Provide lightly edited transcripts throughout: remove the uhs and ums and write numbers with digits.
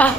बाप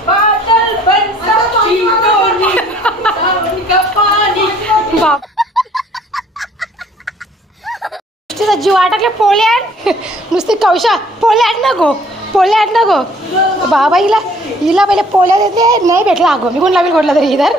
जीव अटकले. पोळे आण नुसती कौशा. पोळे आण ना गो. पोळे आण ना गो. बाबा हिला पहिले पोळ्या देते. नाही भेटला अगो मी कोण लावेल कोणला तरी इधर.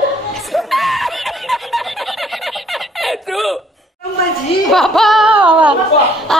बाबा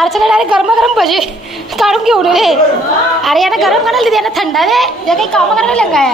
अर्चना डायरेक्ट गरम भजी काढून घेऊन रे. अरे यांना गरम करायला दे, यांना थंडा दे. या काही काम करायला काय.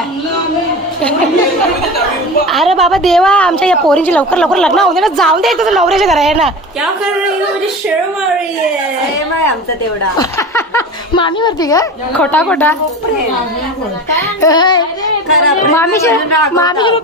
अरे बाबा देवा आमच्या या पोरींची लवकर लग्न होऊ दे ना. जाऊन दे तुझं नवऱ्याच्या घर आहे ना. क्या कर रही हो मुझे शर्म आ रही है. आमचा तेवढा मामीवरती का खोटा मामीशी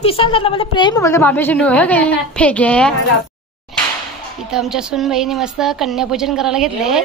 पिसाल जात म्हणजे प्रेम बोलते मामीशी नु काही फेके. इथं आमच्या सूनबाईनी मस्त कन्यापूजन करायला घेतले.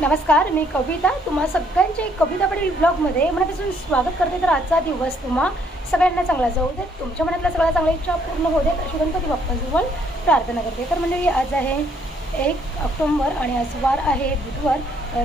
नमस्कार, मी कविता. तुम्हा सगळ्यांचे कविता पडेल ब्लॉगमध्ये मनापासून स्वागत करते. तर आजचा दिवस तुम्हा सगळ्यांना चांगला जाऊ देत. तुमच्या मनातल्या सगळ्या चांगल्या इच्छा पूर्ण होऊ देत अशी गणपती बाप्पाजवळ प्रार्थना करते. तर मंडळी आज आहे 1 ऑक्टोबर आणि आज वार आहे बुधवार. तर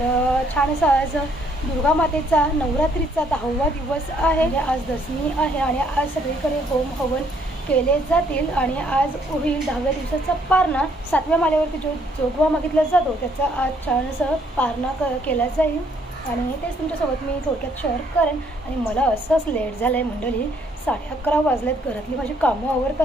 छान असं आज दुर्गा मातेचा नवरात्रीचा 10वा दिवस आहे. आज दशमी आहे आणि आज सगळीकडे होम हवन केले जातील. आणि आज होईल 10व्या दिवसाचा पारणा. 7व्या मालेवरती जो जोगवा मागितला जातो त्याचा आज छान असं पारणा केला जाईल. आणि तेच तुमच्यासोबत मी थोडक्यात शेअर करेन. आणि मला असंच लेट झालं आहे मंडळी. 11:30 वाजलेत. घरातली माझी कामं आवरतं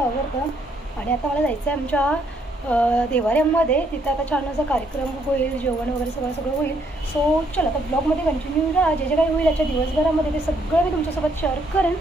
आणि आता मला जायचं आहे आमच्या देवाऱ्यामध्ये. तिथं आता छान असा कार्यक्रम होईल, जेवण वगैरे सगळं होईल. सो चला आता ब्लॉगमध्ये कंटिन्यू राहा. जे काही होईल आजच्या दिवसभरामध्ये ते सगळं मी तुमच्यासोबत शेअर करेन.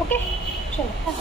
ओके चला.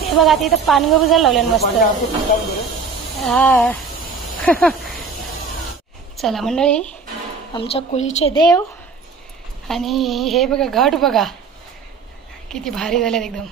हे बघा आता इथं पानगोबी लावले मस्त. हा चला मंडळी आमच्या कुळीचे देव. आणि हे बघा घट बघा किती भारी झालेत एकदम.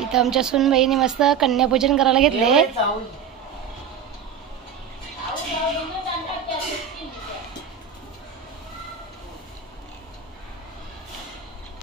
इथं आमच्या सूनबाईनी मस्त कन्यापूजन करायला घेतले.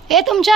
हे तुमच्या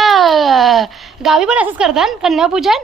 गावी पण असंच करतात कन्यापूजन,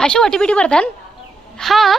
अशी वटीपिटी भरतात? हा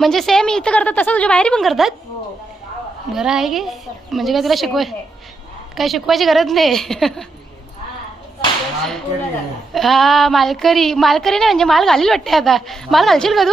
म्हणजे सेम इथं करतात तसं तुझ्या बाहेर पण करतात? बरं आहे की. म्हणजे काय तुला काय शिकवायची गरज नाही. हा मालकरी नाही म्हणजे माल घालील वाटते. आता माल घालशील का तू?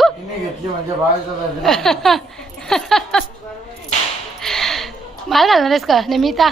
माल घालणार आहेस का निमिता?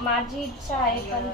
माझी इच्छा आहे पण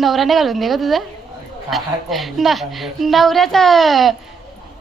नवऱ्याने घालून दे का तुझं? नवऱ्याचा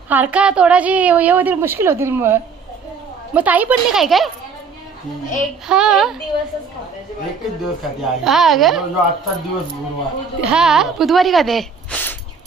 हारका तोडाची हे होतील, मुश्किल होतील. मग ताई पण नाही काय हा बुधवारी का ते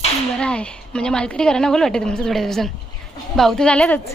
बरं आहे. म्हणजे मालकरी घरांना बोल वाटते तुमचं थोड्या दिवसांत. भाऊ तर झाल्यातच.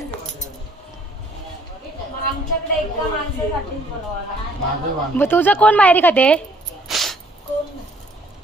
मग तुझं कोण माहेरी खाते?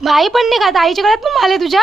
आई पण नाही खात. आईच्या गळ्यात पण माल आहे तुझ्या?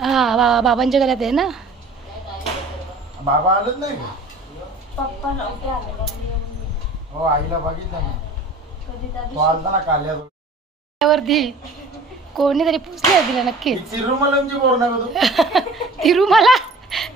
हा बाबांच्या गळ्यात आहे ना. बाबा आलत नाही पप्पा हो आईला बघितलं ना काल्यावरती कोणी तरी पुसले दिला नक्कीच.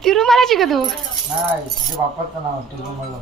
तिरुमला शिक तू. नाही बापाचं नाव तिरुमला.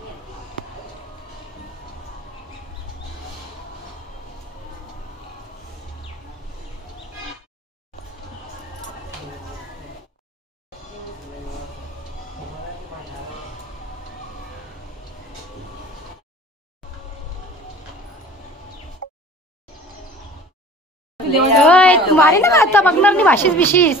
मारी ना आता बघणार नाही भाशीस बिशीस.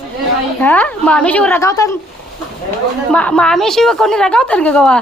हा मामीशी रगावतात. मामीशी कोणी रगावतात का गवा?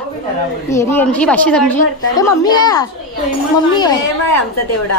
येरी आमची भाषी समजी. मम्मी काय मम्मी आहे प्रेम आहे आमचा तेवढा.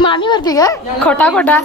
मामीवरती का खोटा खोटा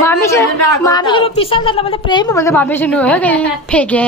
मामीशी मामीशी पिसाल जात म्हणजे प्रेम बोलते मामीशी नु काही फेके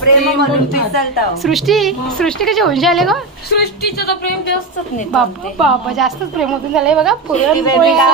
प्रेम म्हणून पिसलता. सृष्टी कशी होऊन आले ग सृष्टीचं तर प्रेम व्यवस्थित नाही. बाबा बाबा जास्तच प्रेम होतून झालंय बघा पुरणपोळ्या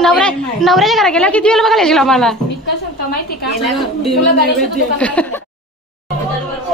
नवऱ्याच्या घरा गेला किती वेळा बघायला येशील आम्हाला इतकं सांगता माहिती का तुला गणेशाचं दुकान माहिती का?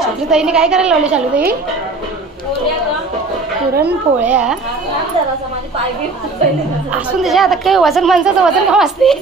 शालूताईने काय करायला लावले शालूताई पुरणपोळ्या असून त्याच्या आता काही वजन माणसाचं वजन काम असते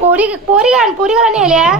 पोरी घाला नेल्या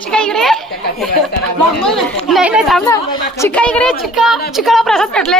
चिका इकडे नाही थांब ना चिका इकडे चिकाला प्रसाद पेटले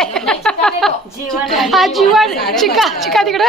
हा जीवन चिका तिकडे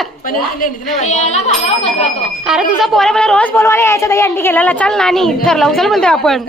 अरे तुझा पोऱ्या मला रोज बोलवायला यायचं ताई अंडी केला चल नानी ठरला चल बोलते आपण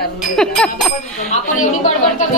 एवढी बडबड करतो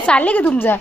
चालले का तुमचा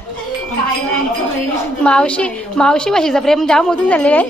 मावशी भाषेचा प्रेम जाम होतून चालले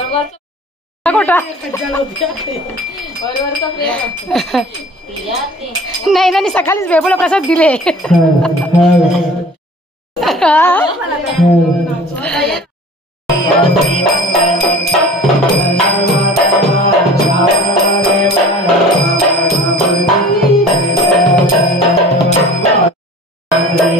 काय खोटा नाही सकाळीच वेगळा प्रसाद दिले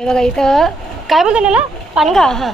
बघा इथं काय म्हणतात त्याला पानगा हा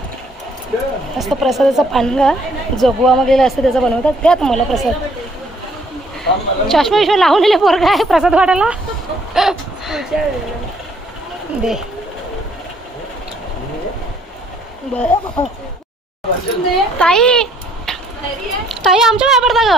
मस्त प्रसादाचा पानगा जोगवा मगलेला असतं त्याचा बनवतात त्यात मला प्रसाद चष्मा विश्व लावून दिले पोरगा आहे प्रसाद वाटायला दे ताई ताई आमच्या बाया पडता ग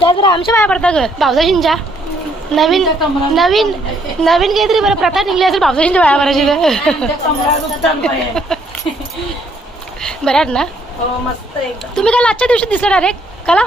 त्या जरा आमच्या बाया पडता ग भावजाशींच्या नवीन नवीन नवीन काहीतरी बरं प्रथा निघली असेल भावजाशींच्या बाया भरायची बरं आहेत ना तुम्ही काल आजच्या दिवशी दिसला डायरेक्ट काला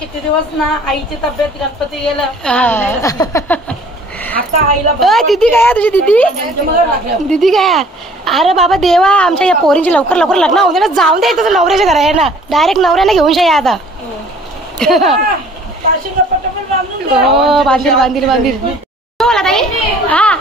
किती दिवस ना आईची तब्येत गणपती गेलं आता आईला दीदी काय तुझी दीदी काय अरे बाबा देवा आमच्या या पोरींची लवकर लवकर लग्न होऊ दे ना जाऊन दे तुझं नवऱ्याच्या घर आहे ना डायरेक्ट नवऱ्याने घेऊन या आता हो बांधील बांधील बांधील बोला ताई हा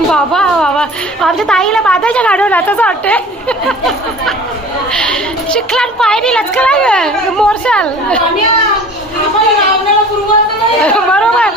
बाबा बाबा आमच्या ताईला बाधाच्या गाडीवर तसं वाटतंय चिखलान पायरी लचकला मोरशाल बरोबर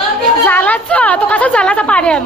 झालाच तो कसा झाला पाण्यात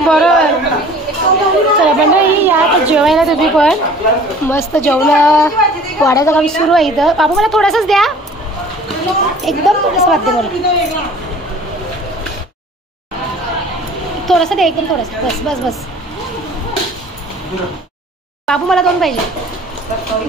बरोबर चला मंडळी या तर जेवायला तुम्ही पण मस्त जेवण वाड्याचं काम सुरू आहे इथं बाबू मला थोडंसंच द्या एकदम थोडंसं वाद्य मला थोडंसं द्या एकदम थोडंसं बस बस बस बाबू मला 2 पाहिजे.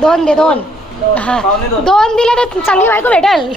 2 दे 2. हा 2 दिले तर चांगली बायको भेटेल.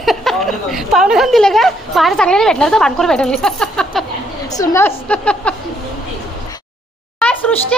पावणे 2 दिले का फार चांगले नाही भेटणार तर भानखोर भेटेल. सुन्ना सृष्टी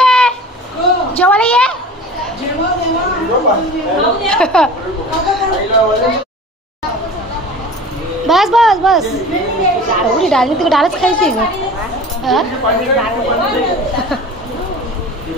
जेवायला ये. बस बस बस एवढी डाळ तिकडे डाळच खायची ग.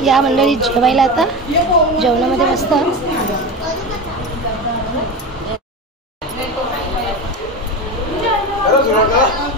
या मंडळी जेवायला आता जेवणामध्ये मस्त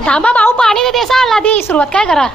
थांबा भाऊ पाणी देते साल आधी सुरुवात काय करा.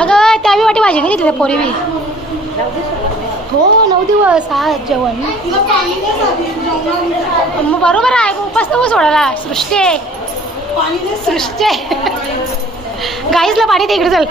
अगं त्यावी वाटी भाजी नाही तिथे पोरी बी. हो 9 दिवस आज जेवण मग बरोबर आहे. उपास नको सोडायला. सृष्टी सृष्टी गाईसला पाणी दे. इकडे चल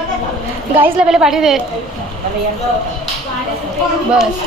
गाईसला पहिले पाणी दे. बस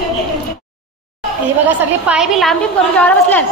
हे बघा सगळे पाय बी लांब करून जेवायला बसल्यात.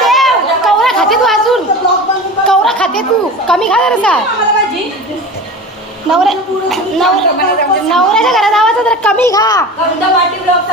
देव कवरा खाते तू अजून. कवरा खाते तू कमी खा जरा. नवऱ्याच्या घरात आवाज जरा कमी खा.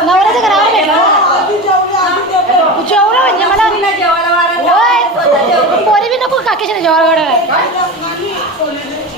नवऱ्याच्या घरावर जेवढं म्हणजे मला पोरी बी नको काकेच्या जेवायला.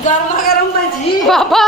गरम भाजी बाबा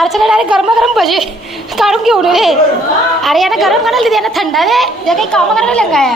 अर्चना डायरेक्ट गरम भजी काढून घेऊन ये. अरे यांना गरम करायला दे, यांना थंडा दे. या काही काम करायला काय.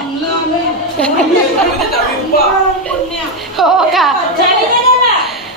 हो का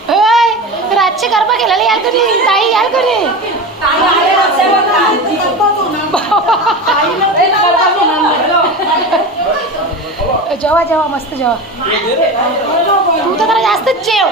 होय रातचे गरबा केलेला याल कधी ताई याल कधी. जेवा जेवा मस्त जेवा. तू तर जरा जास्तच जेव.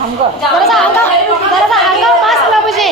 जरासा अंगावर मास्क लाव म्हणजे.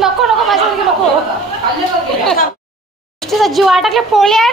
नको नको माझ्या नको. तिचा जीव अटकले पोळ्या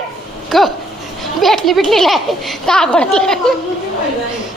भेटली बिटली नाही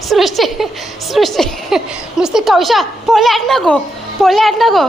सृष्टी सृष्टी नुसती कौशा पोळ्या नको पोळ्या नको.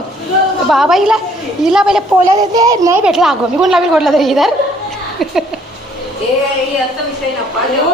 बाबा हिला पहिले पोळ्या देते नाही भेटला अगो मी कोण लावेल कोणला तरी इधर.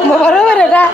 बरोबर आहे ना.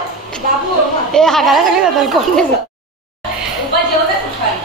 ए हा घाला सगळे जातात कोण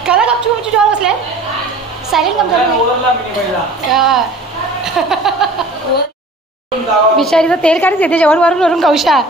करा गपचू गपचू जेव्हा बसले सायलेंट काम बिचारीचं तेल काढीच येते जेवण वरून वरून कौशा.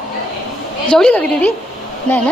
जेवली का दीदी नाही ना.